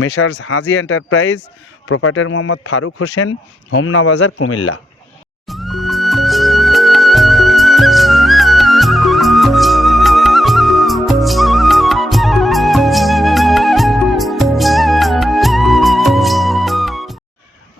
Messrs হাজি enterprise, proprietor Mohammad Faruk Hossain, Homna বাজার, কুমিল্লা।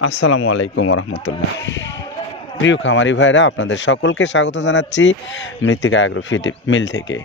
আসসালামু আলাইকুম রহমতুল্লাহ। প্রিয় খামারি ভাইরা, আপনাদের সকলকে স্বাগত জানাচ্ছি মৃত্তিকা অ্যাগ্রো ফিড মিল থেকে।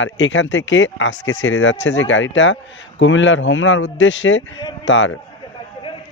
আর এখান থেকে আজকে ছেড়ে যাচ্ছে যে গাড়িটা কুমিল্লার হোমনার উদ্দেশ্যে, তার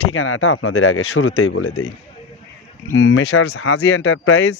ঠিকানাটা আপনাদের আগে শুরুতেই বলে দেই। মেসার্স হাজি এন্টারপ্রাইজ,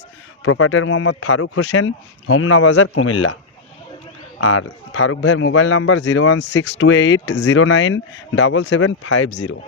প্রোপাইটার মোহাম্মদ ফারুক হোসেন, হোমনা বাজার, কুমিল্লা। আর ফারুক ভাইয়ের মোবাইল নাম্বার 01628097750।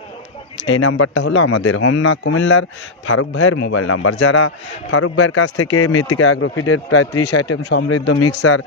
এই নাম্বারটা হলো আমাদের হোমনা কুমিল্লার ফারুক ভাইয়ের মোবাইল নাম্বার। যারা ফারুক ভাইয়ের কাছ থেকে মৃত্তিকা অ্যাগ্রোফিডের প্রায় 30 আইটেম সমৃদ্ধ মিক্সার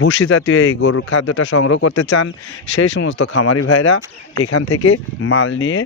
ভুসি জাতীয় এই গরুর খাদ্যটা সংগ্রহ করতে চান, সেই সমস্ত খামারি ভাইরা এখান থেকে মাল নিয়ে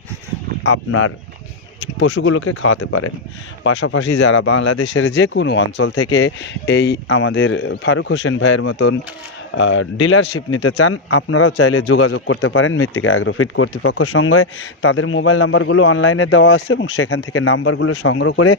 আপনার পশুগুলোকে খাওয়াতে পারেন। পাশাপাশি যারা বাংলাদেশের যে কোনো অঞ্চল থেকে এই আমাদের ফারুক হোসেন ভাইয়ের মতন ডিলারশিপ নিতে চান, আপনারাও চাইলে যোগাযোগ করতে পারেন মৃত্তিকা অ্যাগ্রোফিড কর্তৃপক্ষের সঙ্গে। তাদের মোবাইল নাম্বারগুলো অনলাইনে দেওয়া আছে এবং সেখান থেকে নাম্বারগুলো সংগ্রহ করে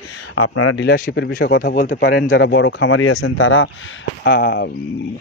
আপনারা ডিলারশিপের বিষয়ে কথা বলতে পারেন। যারা বড় খামারি আছেন তারা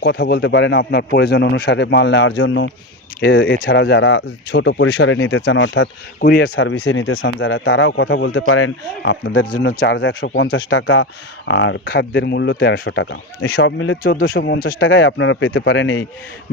কথা বলতে পারেন আপনার প্রয়োজন অনুসারে মাল নেওয়ার জন্য। এছাড়া যারা ছোট পরিসরে নিতে চান, অর্থাৎ কুরিয়ার সার্ভিসে নিতে চান যারা, তারাও কথা বলতে পারেন। আপনাদের জন্য চার্জ 150 টাকা আর খাদ্যের মূল্য 1300 টাকা। এই সব মিলে 1450 টাকায় আপনারা পেতে পারেন এই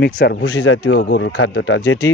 মিক্সার ভুসি জাতীয় গরুর খাদ্যটা, যেটি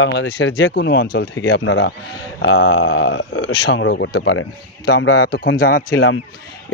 বাংলাদেশের যে কোনো অঞ্চল থেকে আপনারা সংগ্রহ করতে পারেন। তো আমরা এতক্ষণ জানাচ্ছিলাম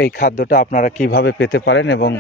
এই খাদ্যটা আপনারা কিভাবে পেতে পারেন এবং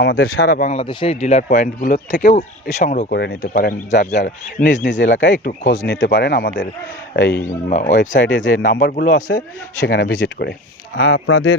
আমাদের সারা বাংলাদেশে এই ডিলার পয়েন্টগুলোর থেকেও সংগ্রহ করে নিতে পারেন। যার যার নিজ নিজ এলাকায় একটু খোঁজ নিতে পারেন আমাদের এই ওয়েবসাইটে যে নাম্বারগুলো আছে সেখানে ভিজিট করে। আপনাদের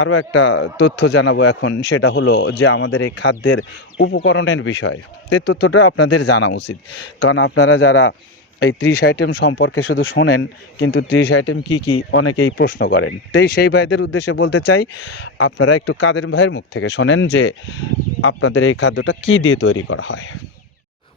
আরও একটা তথ্য জানাবো এখন, সেটা হলো যে আমাদের এই খাদ্যের উপকরণের বিষয়। এই তথ্যটা আপনাদের জানা উচিত, কারণ আপনারা যারা এই 30 আইটেম সম্পর্কে শুধু শোনেন, কিন্তু 30 আইটেম কী কী অনেকেই প্রশ্ন করেন। সেই ভাইদের উদ্দেশ্যে বলতে চাই, আপনারা একটু কাদের ভাইয়ের মুখ থেকে শোনেন যে আপনাদের এই খাদ্যটা কী দিয়ে তৈরি করা হয়।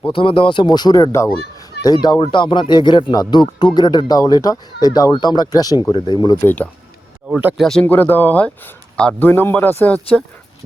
প্রথমে দেওয়া আছে মসুরের ডাউল। এই ডাউলটা আপনার এ গ্রেড না, 2 গ্রেডের ডাউল এটা। এই ডাউলটা আমরা ক্র্যাশিং করে দিই, মূলত এইটা ডাউলটা ক্র্যাশিং করে দেওয়া হয়। আর 2 নম্বর আছে হচ্ছে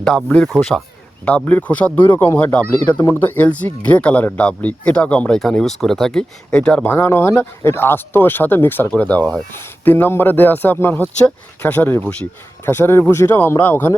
ডাবলির খোসা। ডাবলির খোসা 2 রকম হয় ডাবলি, এটাতে মূলত এলসি গ্রে কালারের ডাবলি, এটাকে আমরা এখানে ইউজ করে থাকি। এটা আর ভাঙানো হয় না, এটা আস্ত ওর সাথে মিক্সার করে দেওয়া হয়। 3 নম্বরে দেওয়া আছে আপনার হচ্ছে খেসারির ভুসি। খেসারির ভুসিটাও আমরা ওখানে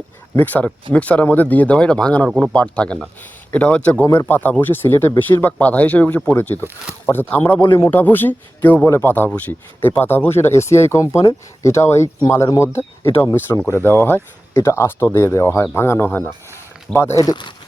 মিক্সারের মধ্যে দিয়ে দেওয়া হয়, এটা ভাঙানোর কোনো পার্ট থাকে না। এটা হচ্ছে গমের পাতা ভুসি, সিলেটে বেশিরভাগ পাতা হিসেবে পরিচিত। অর্থাৎ আমরা বলি মোটা ভুসি, কেউ বলে পাতা ভুসি। এই পাতা ভুসি এটা এসিআই কোম্পানির, এটাও এই মালের মধ্যে এটাও মিশ্রণ করে দেওয়া হয়। এটা আস্ত দিয়ে দেওয়া হয়, ভাঙানো হয় না।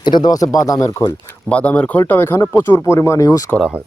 এটা দেওয়া আছে বাদামের খোল। বাদামের খোলটাও এখানে প্রচুর পরিমাণে ইউজ করা হয়।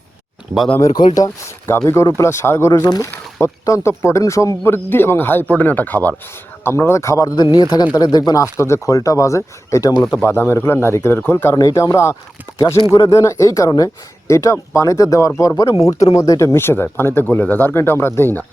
বাদামের খোলটা গাভী গরু প্লাস ষাঁড় গরুর জন্য অত্যন্ত প্রোটিন সমৃদ্ধি এবং হাই প্রোটিন একটা খাবার। আপনারা খাবার যদি নিয়ে থাকেন তাহলে দেখবেন আস্ত যে খোলটা বাজে, এটা মূলত বাদামের খোল আর নারিকেলের খোল। কারণ এইটা আমরা ক্র্যাশিং করে দেয় না, এই কারণে এটা পানিতে দেওয়ার পরে মুহূর্তের মধ্যে এটা মিশে যায়, পানিতে গলে যায়, যার কারণে এটা আমরা দেই না।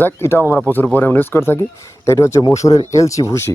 যাক, এটাও আমরা প্রচুর পরিমাণে ইউজ করে থাকি। এটা হচ্ছে মসুরের এলচি ভুসি।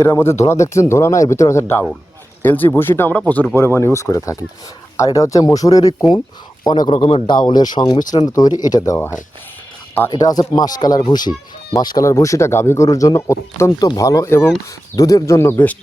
এটার মধ্যে ধোলা দেখছেন, ধোলা না, এর ভিতরে আছে ডাউল। এলচি ভুসিটা আমরা প্রচুর পরিমাণে ইউজ করে থাকি। আর এটা হচ্ছে মসুরেরই কুন, অনেক রকমের ডাউলের সংমিশ্রণ তৈরি, এটা দেওয়া হয়। আর এটা আছে মাসকালার ভুসি। মাসকালার ভুসিটা গাভী গরুর জন্য অত্যন্ত ভালো এবং দুধের জন্য বেস্ট।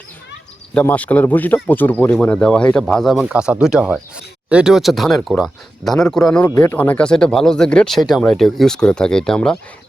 এটা মাসকালার ভুসিটা প্রচুর পরিমাণে দেওয়া হয়। এটা ভাজা এবং কাঁচা দুইটা হয়। এটা হচ্ছে ধানের কোড়া। ধানের কোড়ানোর গ্রেড অনেক আছে, এটা ভালো যে গ্রেড সেইটা আমরা এটা ইউজ করে থাকি।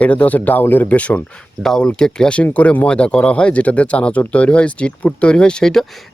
এটা দেওয়া হচ্ছে ডাউলের বেসন। ডাউলকে ক্র্যাশিং করে ময়দা করা হয়, যেটা দিয়ে চানাচুর তৈরি হয়, স্ট্রিট ফুড তৈরি হয়,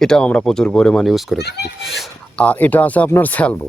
এটাও আমরা প্রচুর পরিমাণে ইউজ করে থাকি। আর এটা আছে আপনার স্যালবো।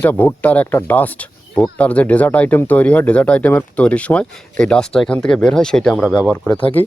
এটা ভুট্টার একটা ডাস্ট। ভুট্টার যে ডেজার্ট আইটেম তৈরি হয়, ডেজার্ট আইটেমের তৈরির সময় এই ডাস্টটা এখান থেকে বের হয়, সেইটা আমরা ব্যবহার করে থাকি।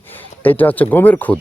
এটা হচ্ছে গমের খুদ।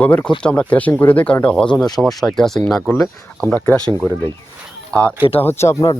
গমের খুদটা আমরা ক্র্যাশিং করে দিই, কারণ এটা হজমের সমস্যা হয়, ক্র্যাশিং না করলে আমরা ক্র্যাশিং করে দিই। আর এটা হচ্ছে আপনার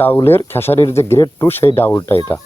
ডাউলের খেসারির যে গ্রেড 2, সেই ডাউলটা। এটা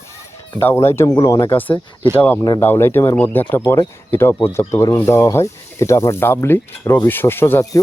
ডাউল আইটেমগুলো অনেক আছে, এটাও আপনার ডাউল আইটেমের মধ্যে একটা পড়ে, এটাও পর্যাপ্ত পরিমাণ দেওয়া হয়। এটা আপনার ডাবলি, রবি শস্য জাতীয়,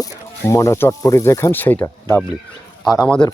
চটপটি যেখান সেইটা ডাবলি। আর আমাদের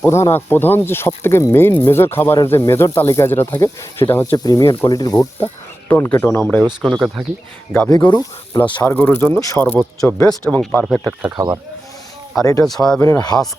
প্রধান যে সবথেকে মেজর খাবারের যে মেজর তালিকায় যেটা থাকে, সেটা হচ্ছে প্রিমিয়ার কোয়ালিটির ভুট্টা। টনকে টন আমরা ইউজ করে থাকি। গাভী গরু প্লাস ষাঁড় গরুর জন্য সর্বোচ্চ বেস্ট এবং পারফেক্ট একটা খাবার। আর এটা সয়াবিনের হাস্ক।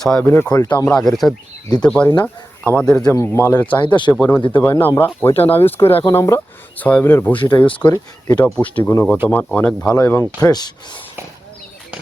সয়াবিনের খোলটা আমরা আগের সাথে দিতে পারি না, আমাদের যে মালের চাহিদা সে পরিমাণ দিতে পারি না, আমরা ওইটা না ইউজ করে এখন আমরা সয়াবিনের ভুসিটা ইউজ করি। এটাও পুষ্টি গুণগত মান অনেক ভালো এবং ফ্রেশ।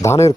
ধানের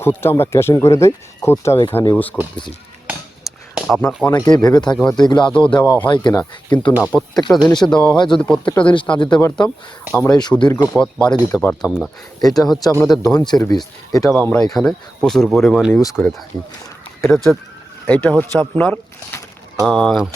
খুদটা আমরা ক্র্যাশিং করে দিই, খুদটাও এখানে ইউজ করতেছি। আপনার অনেকেই ভেবে থাকে হয়তো এগুলো আদৌ দেওয়া হয় কিনা, কিন্তু না, প্রত্যেকটা জিনিসে দেওয়া হয়। যদি প্রত্যেকটা জিনিস না দিতে পারতাম আমরা এই সুদীর্ঘ পথ পাড়ি দিতে পারতাম না। এটা হচ্ছে আপনাদের ধনসের বীজ, এটাও আমরা এখানে প্রচুর পরিমাণে ইউজ করে থাকি। এইটা হচ্ছে আপনার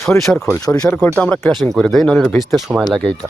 সরিষার খোলটা আমরা ক্র্যাশিং করে দিই, নাহলে এটা ভিজতে সময় লাগে। এটা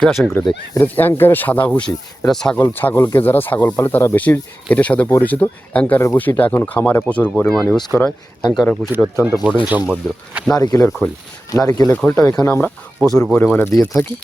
ক্র্যাশিং করে দিই। এটা অ্যাঙ্কারের সাদা ভুসি, এটা ছাগলকে যারা ছাগল পালে তারা বেশি এটার সাথে পরিচিত। অ্যাঙ্কারের ভুসিটা এখন খামারে প্রচুর পরিমাণে ইউজ করা হয়। অ্যাঙ্কারের ভুসিটা অত্যন্ত প্রোটিন সমৃদ্ধ। নারিকেলের খোলটাও এখানে আমরা প্রচুর পরিমাণে দিয়ে থাকি।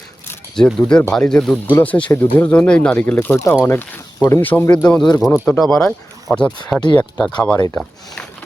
যে দুধের ভারী যে দুধগুলো আছে সেই দুধের জন্য এই নারিকেলের খোলটা অনেক প্রোটিন সমৃদ্ধ এবং দুধের ঘনত্বটা বাড়ায়, অর্থাৎ ফ্যাটি একটা খাবার এটা।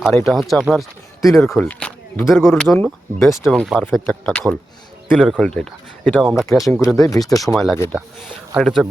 আর এটা হচ্ছে আপনার তিলের খোল, দুধের গরুর জন্য বেস্ট এবং পারফেক্ট একটা খোল, তিলের খোলটা। এটাও আমরা ক্র্যাশিং করে দিই, ভিজতে সময় লাগে এটা। আর এটা হচ্ছে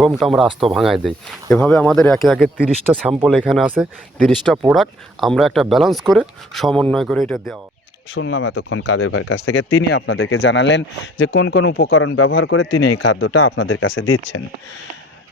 গমটা আমরা আস্ত ভাঙায় দিই। এভাবে আমাদের একে 30টা স্যাম্পল এখানে আছে, 30টা প্রোডাক্ট আমরা একটা ব্যালেন্স করে সমন্বয় করে এটা দেওয়া। শুনলাম এতক্ষণ কাদের ভাইয়ের কাছ থেকে, তিনি আপনাদেরকে জানালেন যে কোন কোন উপকরণ ব্যবহার করে তিনি এই খাদ্যটা আপনাদের কাছে দিচ্ছেন।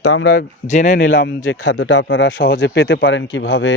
তো আমরা জেনে নিলাম যে খাদ্যটা আপনারা সহজে পেতে পারেন কিভাবে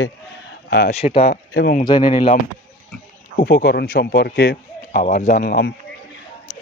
সেটা, এবং জেনে নিলাম উপকরণ সম্পর্কে। আবার জানলাম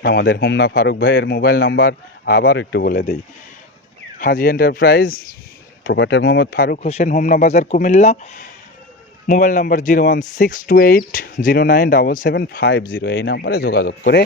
আমাদের হোমনা ফারুক ভাইয়ের মোবাইল নাম্বার আবার একটু বলে দিই। হাজি এন্টারপ্রাইজ, প্রোপাইটার মোহাম্মদ ফারুক হোসেন, হোমনা বাজার, কুমিল্লা। Mobile number 01628097750। এই নাম্বারে যোগাযোগ করে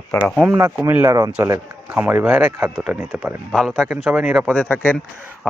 আপনারা হোমনা কুমিল্লার অঞ্চলের খামারি ভাইয়েরা খাদ্যটা নিতে পারেন। ভালো থাকেন সবাই, নিরাপদে থাকেন।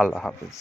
আল্লাহ হাফিজ।